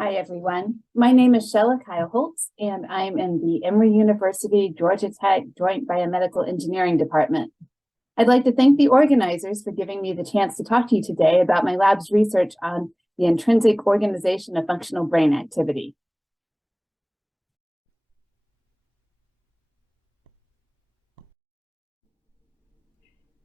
Hi, everyone. My name is Shella Keilholz, and I'm in the Emory University Georgia Tech Joint Biomedical Engineering Department. I'd like to thank the organizers for giving me the chance to talk to you today about my lab's research on the intrinsic organization of functional brain activity.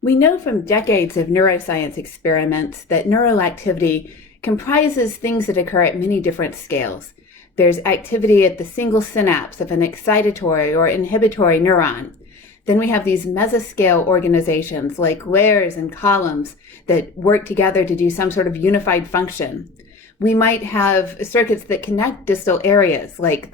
We know from decades of neuroscience experiments that neural activity comprises things that occur at many different scales. There's activity at the single synapse of an excitatory or inhibitory neuron. Then we have these mesoscale organizations like layers and columns that work together to do some sort of unified function. We might have circuits that connect distal areas like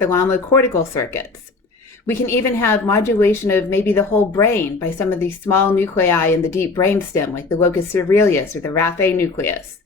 thalamocortical circuits. We can even have modulation of maybe the whole brain by some of these small nuclei in the deep brainstem, like the locus ceruleus or the raphe nucleus.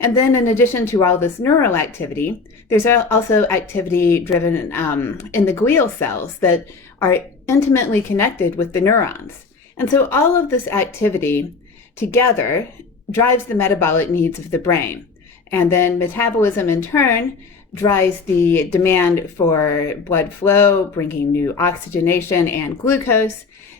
And then in addition to all this neural activity, there's also activity driven in the glial cells that are intimately connected with the neurons. And so all of this activity together drives the metabolic needs of the brain. And then metabolism in turn drives the demand for blood flow, bringing new oxygenation and glucose.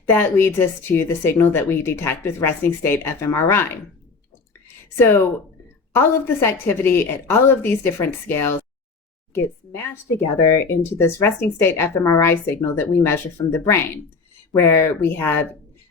That leads us to the signal that we detect with resting state fMRI. So all of this activity at all of these different scales gets mashed together into this resting state fMRI signal that we measure from the brain, where we have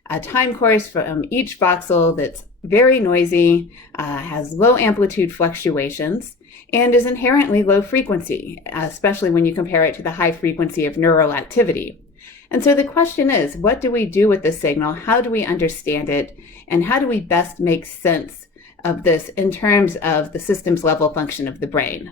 a time course from each voxel that's very noisy, has low amplitude fluctuations, and is inherently low frequency, especially when you compare it to the high frequency of neural activity. And so the question is, what do we do with this signal? How do we understand it? And how do we best make sense of this in terms of the systems level function of the brain?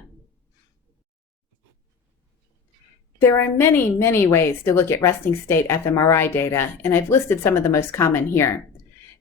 There are many, many ways to look at resting state fMRI data, and I've listed some of the most common here.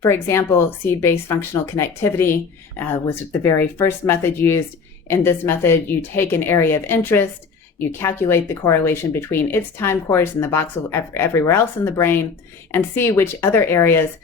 For example, seed-based functional connectivity was the very first method used. In this method, you take an area of interest, you calculate the correlation between its time course and the voxel everywhere else in the brain, and see which other areas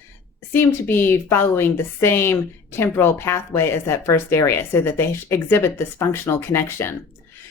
seem to be following the same temporal pathway as that first area so that they exhibit this functional connection.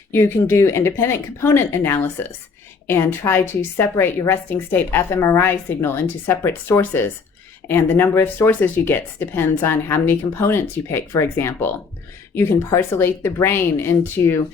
You can do independent component analysis and try to separate your resting state fMRI signal into separate sources. And the number of sources you get depends on how many components you pick, for example. You can parcellate the brain into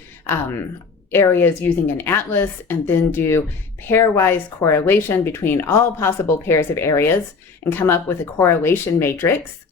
areas using an atlas and then do pairwise correlation between all possible pairs of areas and come up with a correlation matrix.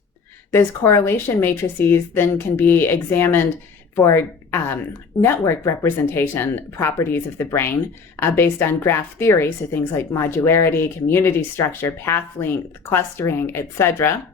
Those correlation matrices then can be examined for network representation properties of the brain based on graph theory, so things like modularity, community structure, path length, clustering, etc.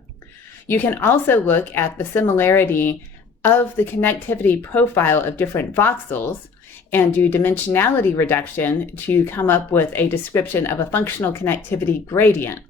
You can also look at the similarity of the connectivity profile of different voxels and do dimensionality reduction to come up with a description of a functional connectivity gradient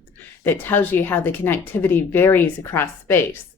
that tells you how the connectivity varies across space.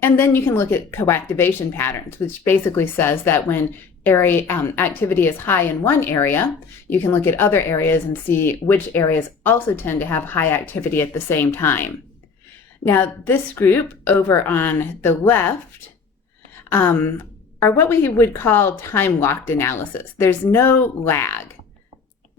And then you can look at coactivation patterns, which basically says that when area activity is high in one area, you can look at other areas and see which areas also tend to have high activity at the same time. Now, this group over on the left are what we would call time-locked analysis. There's no lag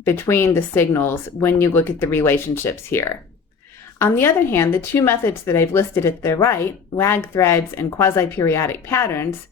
between the signals when you look at the relationships here. On the other hand, the two methods that I've listed at the right, lag threads and quasi-periodic patterns,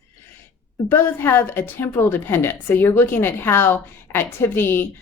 both have a temporal dependence. So you're looking at how activity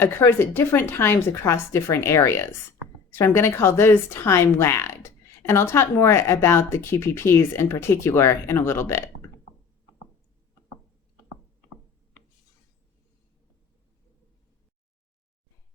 occurs at different times across different areas. So I'm going to call those time lagged. And I'll talk more about the QPPs in particular in a little bit.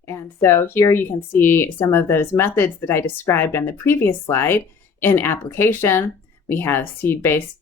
And so here you can see some of those methods that I described on the previous slide in application. We have seed-based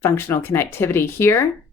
functional connectivity here.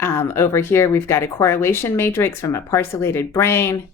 Over here, we've got a correlation matrix from a parcellated brain.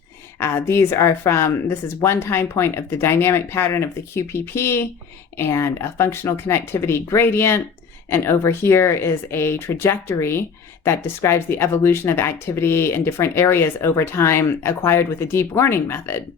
This is one time point of the dynamic pattern of the QPP and a functional connectivity gradient. And over here is a trajectory that describes the evolution of activity in different areas over time acquired with a deep learning method.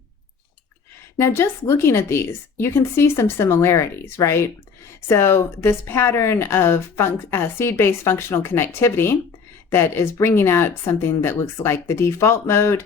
Now, just looking at these, you can see some similarities, right? So this pattern of seed-based functional connectivity that is bringing out something that looks like the default mode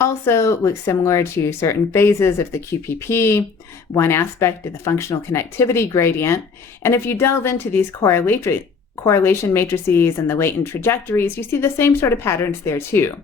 also looks similar to certain phases of the QPP, one aspect of the functional connectivity gradient. And if you delve into these correlation matrices and the latent trajectories, you see the same sort of patterns there too.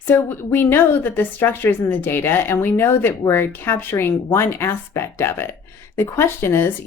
So we know that the structure is in the data, and we know that we're capturing one aspect of it. The question is,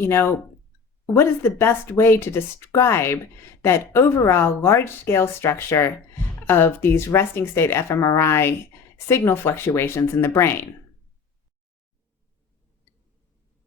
what is the best way to describe that overall large-scale structure of these resting state fMRI signal fluctuations in the brain?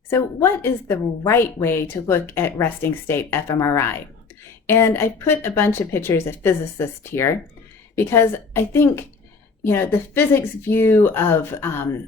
So what is the right way to look at resting state fMRI? And I put a bunch of pictures of physicists here because I think the physics view of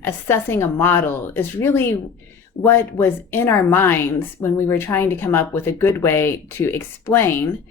assessing a model is really what was in our minds when we were trying to come up with a good way to explain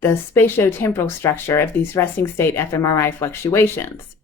the spatiotemporal structure of these resting state fMRI fluctuations.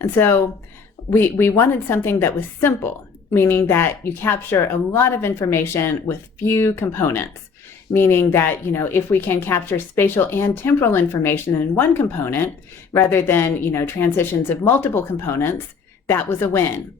And so we wanted something that was simple, meaning that you capture a lot of information with few components, meaning that, if we can capture spatial and temporal information in one component rather than, transitions of multiple components, that was a win.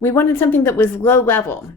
We wanted something that was low level.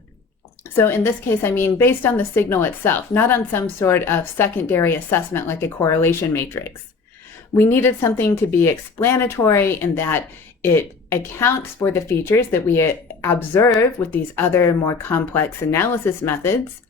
So in this case, I mean based on the signal itself, not on some sort of secondary assessment like a correlation matrix. We needed something to be explanatory in that it accounts for the features that we observe with these other more complex analysis methods.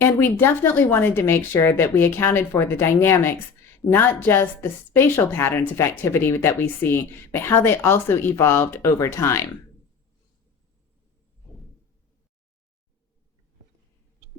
And we definitely wanted to make sure that we accounted for the dynamics, not just the spatial patterns of activity that we see, but how they also evolved over time.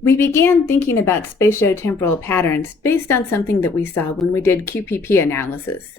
We began thinking about spatiotemporal patterns based on something that we saw when we did QPP analysis.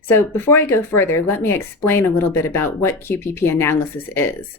So before I go further, let me explain a little bit about what QPP analysis is.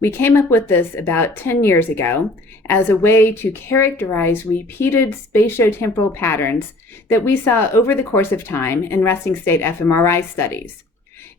We came up with this about 10 years ago as a way to characterize repeated spatiotemporal patterns that we saw over the course of time in resting state fMRI studies.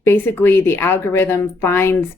Basically, the algorithm finds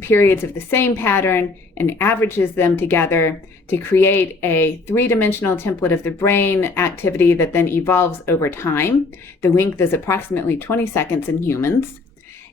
periods of the same pattern and averages them together to create a three-dimensional template of the brain activity that then evolves over time. The length is approximately 20 seconds in humans.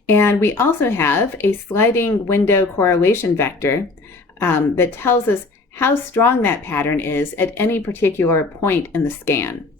And we also have a sliding window correlation vector that tells us how strong that pattern is at any particular point in the scan.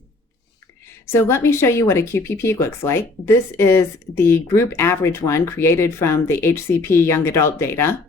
So let me show you what a QPP looks like. This is the group average one created from the HCP young adult data.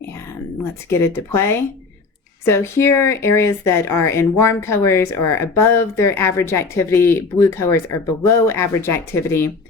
And let's get it to play. So here, areas that are in warm colors are above their average activity, blue colors are below average activity.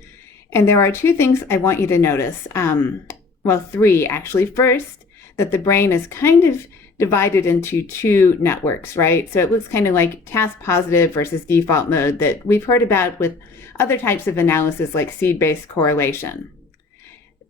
And there are two things I want you to notice. Well, three actually. First, that the brain is kind of divided into two networks, right? So it looks kind of like task positive versus default mode that we've heard about with other types of analysis like seed-based correlation.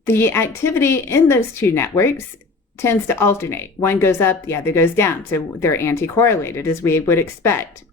The activity in those two networks tends to alternate. One goes up, the other goes down. So they're anti-correlated as we would expect.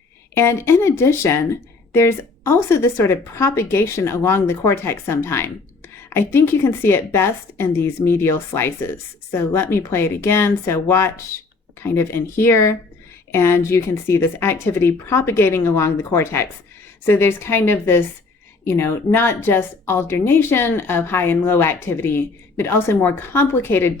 And in addition, there's also this sort of propagation along the cortex sometime. I think you can see it best in these medial slices. So let me play it again. So watch kind of in here, and you can see this activity propagating along the cortex. So there's kind of this, not just alternation of high and low activity, but also more complicated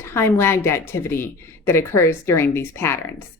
time-lagged activity that occurs during these patterns.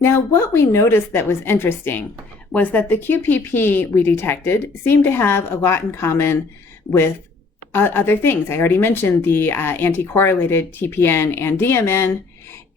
Now, what we noticed that was interesting was that the QPP we detected seemed to have a lot in common with other things. I already mentioned the anti-correlated TPN and DMN,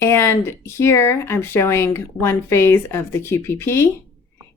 and here I'm showing one phase of the QPP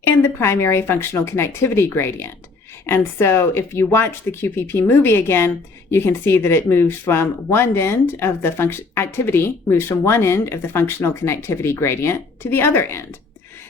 and the primary functional connectivity gradient. And so if you watch the QPP movie again, you can see that it moves from one end of the activity, moves from one end of the functional connectivity gradient to the other end.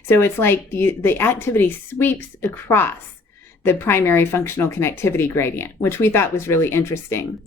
So it's like the activity sweeps across the primary functional connectivity gradient, which we thought was really interesting.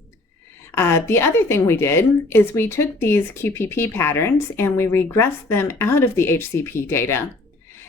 The other thing we did is we took these QPP patterns and we regressed them out of the HCP data.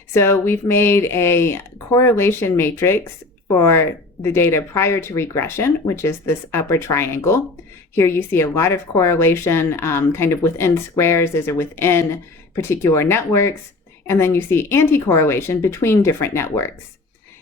So we've made a correlation matrix for the data prior to regression, which is this upper triangle. Here you see a lot of correlation kind of within squares, those are within particular networks. And then you see anti-correlation between different networks.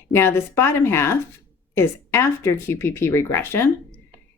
Now this bottom half is after QPP regression,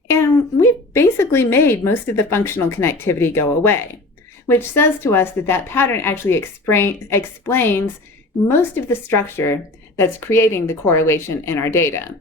and we've basically made most of the functional connectivity go away, which says to us that that pattern actually explains most of the structure that's creating the correlation in our data.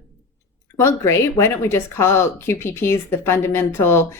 Well, great. Why don't we just call QPPs the fundamental,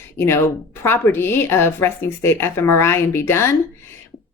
property of resting state fMRI and be done?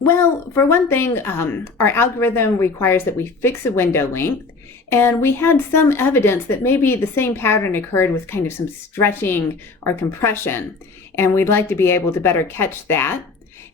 Well, for one thing, our algorithm requires that we fix a window length, and we had some evidence that maybe the same pattern occurred with kind of some stretching or compression, and we'd like to be able to better catch that.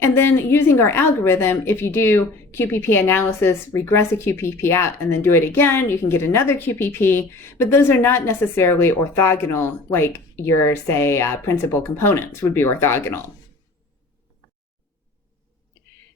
And then using our algorithm, if you do QPP analysis, regress a QPP out, and then do it again, you can get another QPP, but those are not necessarily orthogonal like your, say, principal components would be orthogonal.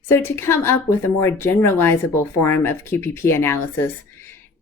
So to come up with a more generalizable form of QPP analysis,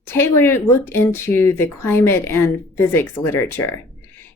Taylor looked into the climate and physics literature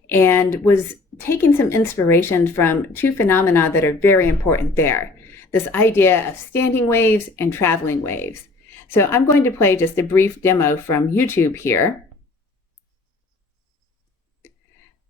and was taking some inspiration from two phenomena that are very important there. This idea of standing waves and traveling waves. So I'm going to play just a brief demo from YouTube here.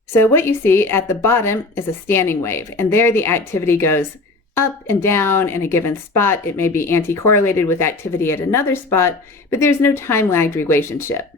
So what you see at the bottom is a standing wave, and there the activity goes up and down in a given spot. It may be anti-correlated with activity at another spot, but there's no time-lagged relationship.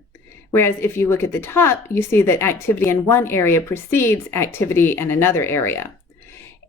Whereas if you look at the top, you see that activity in one area precedes activity in another area.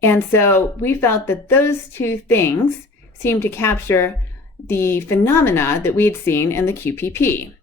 And so we felt that those two things seem to capture the phenomena that we had seen in the QPP.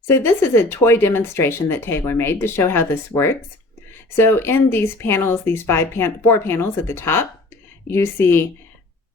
So this is a toy demonstration that Taylor made to show how this works. So in these panels, these four panels at the top, you see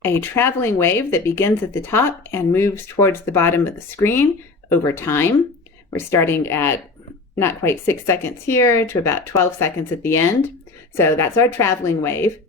a traveling wave that begins at the top and moves towards the bottom of the screen over time. We're starting at not quite 6 seconds here to about 12 seconds at the end. So that's our traveling wave.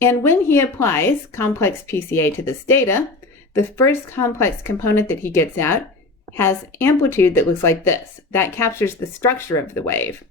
And when he applies complex PCA to this data, the first complex component that he gets out has amplitude that looks like this. That captures the structure of the wave.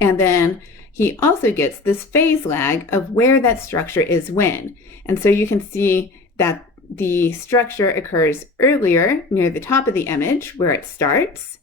And then he also gets this phase lag of where that structure is when. And so you can see that the structure occurs earlier near the top of the image where it starts,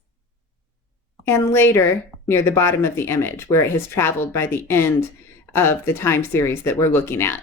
and later near the bottom of the image where it has traveled by the end of the time series that we're looking at.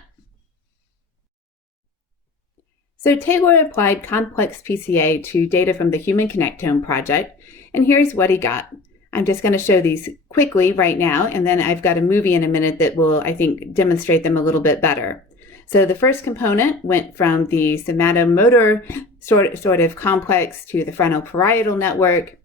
So Taylor applied complex PCA to data from the Human Connectome project, and here's what he got. I'm just going to show these quickly right now, and then I've got a movie in a minute that will, I think, demonstrate them a little bit better. So the first component went from the somatomotor sort of complex to the frontal-parietal network.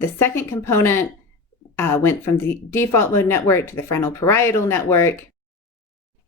The second component went from the default mode network to the frontal-parietal network.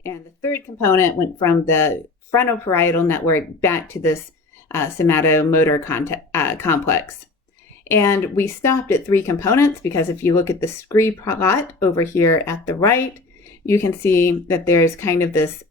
And the third component went from the frontal-parietal network back to this somatomotor complex. And we stopped at 3 components because if you look at the scree plot over here at the right, you can see that there's kind of this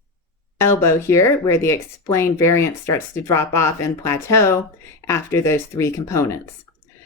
elbow here where the explained variance starts to drop off and plateau after those 3 components.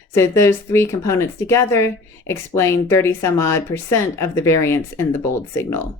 So those 3 components together explain 30 some odd % of the variance in the bold signal.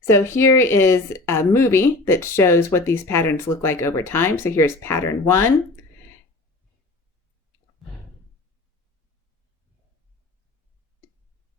So here is a movie that shows what these patterns look like over time. So here's pattern 1.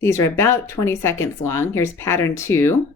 These are about 20 seconds long. Here's pattern 2.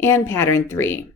And pattern 3.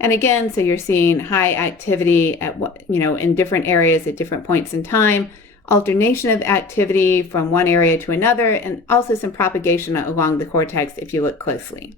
And again, so you're seeing high activity at in different areas at different points in time, alternation of activity from one area to another, and also some propagation along the cortex if you look closely.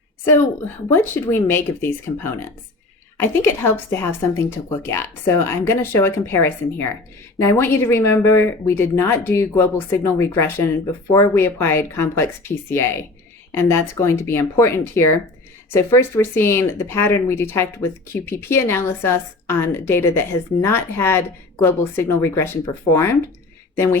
So what should we make of these components? I think it helps to have something to look at. So I'm going to show a comparison here. Now I want you to remember we did not do global signal regression before we applied complex PCA. And that's going to be important here. So first we're seeing the pattern we detect with QPP analysis on data that has not had global signal regression performed. Then we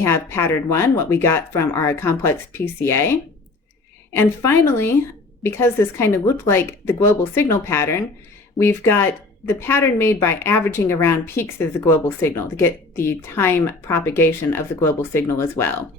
have pattern 1, what we got from our complex PCA. And finally, because this kind of looked like the global signal pattern, we've got the pattern made by averaging around peaks of the global signal to get the time propagation of the global signal as well.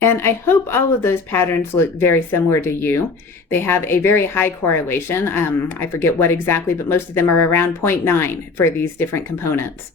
And I hope all of those patterns look very similar to you. They have a very high correlation. I forget what exactly, but most of them are around 0.9 for these different components.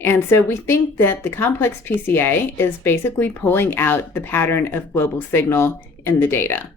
And so we think that the complex PCA is basically pulling out the pattern of global signal in the data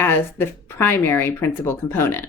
as the primary principal component.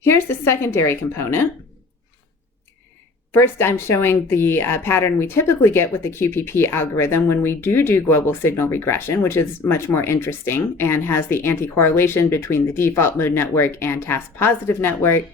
Here's the secondary component. First, I'm showing the pattern we typically get with the QPP algorithm when we do global signal regression, which is much more interesting and has the anti-correlation between the default mode network and task-positive network.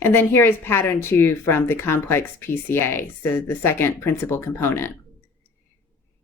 And then here is pattern 2 from the complex PCA, so the second principal component.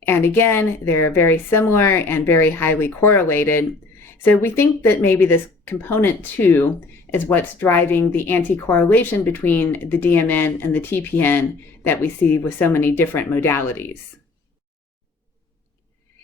And again, they're very similar and very highly correlated. So we think that maybe this component 2 is what's driving the anti-correlation between the DMN and the TPN that we see with so many different modalities.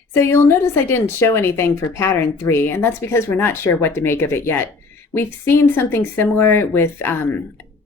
So you'll notice I didn't show anything for pattern 3, and that's because we're not sure what to make of it yet. We've seen something similar with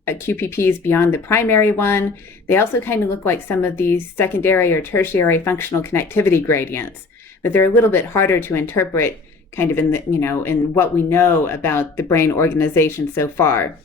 QPPs beyond the primary one. They also kind of look like some of these secondary or tertiary functional connectivity gradients, but they're a little bit harder to interpret kind of in the, in what we know about the brain organization so far.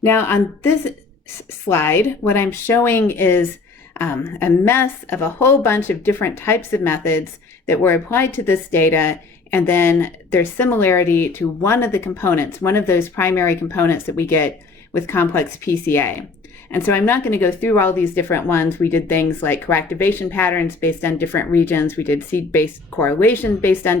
Now on this slide, what I'm showing is a mess of a whole bunch of different types of methods that were applied to this data, and then their similarity to one of the components, one of those primary components that we get with complex PCA. And so I'm not going to go through all these different ones. We did things like coactivation patterns based on different regions. We did seed-based correlation based on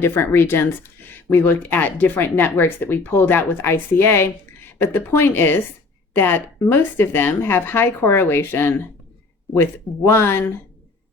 different regions. We looked at different networks that we pulled out with ICA. But the point is that most of them have high correlation with one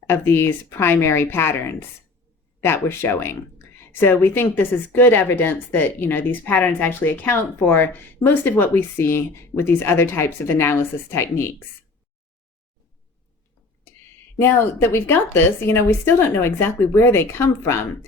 of these primary patterns that we're showing. So we think this is good evidence that, these patterns actually account for most of what we see with these other types of analysis techniques. Now that we've got this, we still don't know exactly where they come from.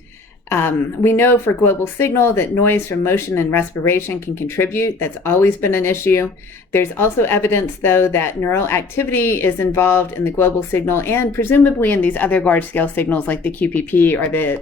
We know for global signal that noise from motion and respiration can contribute. That's always been an issue. There's also evidence, though, that neural activity is involved in the global signal and presumably in these other large-scale signals like the QPP or the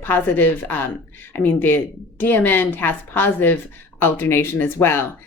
the DMN task-positive alternation as well.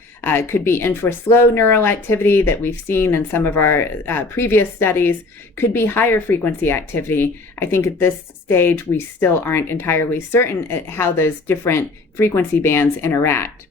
Could be infra-slow neural activity that we've seen in some of our previous studies, could be higher frequency activity. I think at this stage we still aren't entirely certain at how those different frequency bands interact.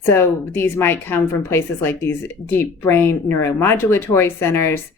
So these might come from places like these deep brain neuromodulatory centers.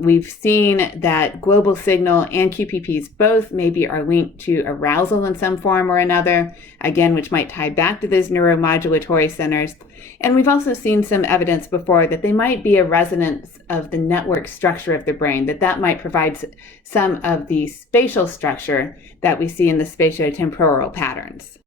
We've seen that global signal and QPPs both maybe are linked to arousal in some form or another, again, which might tie back to those neuromodulatory centers. And we've also seen some evidence before that they might be a resonance of the network structure of the brain, that might provide some of the spatial structure that we see in the spatiotemporal patterns.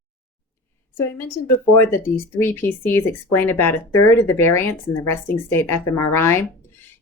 So I mentioned before that these 3 PCs explain about 1/3 of the variance in the resting state fMRI.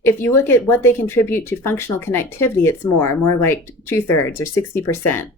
If you look at what they contribute to functional connectivity, it's more like 2/3 or 60%.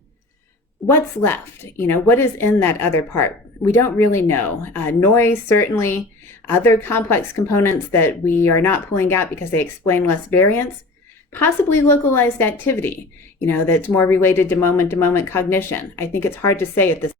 What's left? What is in that other part? We don't really know. Noise, certainly. Other complex components that we are not pulling out because they explain less variance. Possibly localized activity, that's more related to moment-to-moment cognition. I think it's hard to say at this.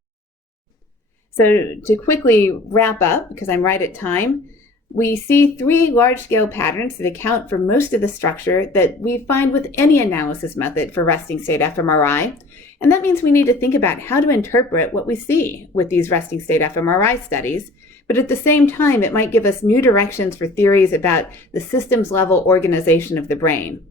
So to quickly wrap up, because I'm right at time, we see 3 large-scale patterns that account for most of the structure that we find with any analysis method for resting state fMRI. And that means we need to think about how to interpret what we see with these resting state fMRI studies. But at the same time, it might give us new directions for theories about the systems level organization of the brain.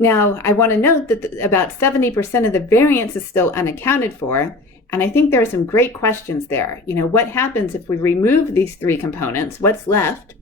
Now, I want to note that about 70% of the variance is still unaccounted for. And I think there are some great questions there. What happens if we remove these 3 components? What's left?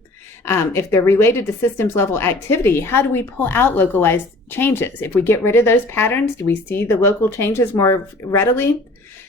If they're related to systems level activity, how do we pull out localized changes? If we get rid of those patterns, do we see the local changes more readily?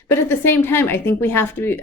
But at the same time, I think we have to,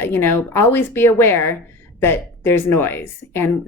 always be aware that there's noise. And,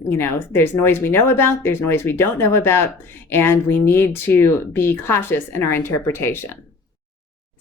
there's noise we know about, there's noise we don't know about, and we need to be cautious in our interpretation.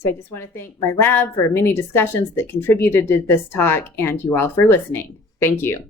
So I just want to thank my lab for many discussions that contributed to this talk and you all for listening. Thank you.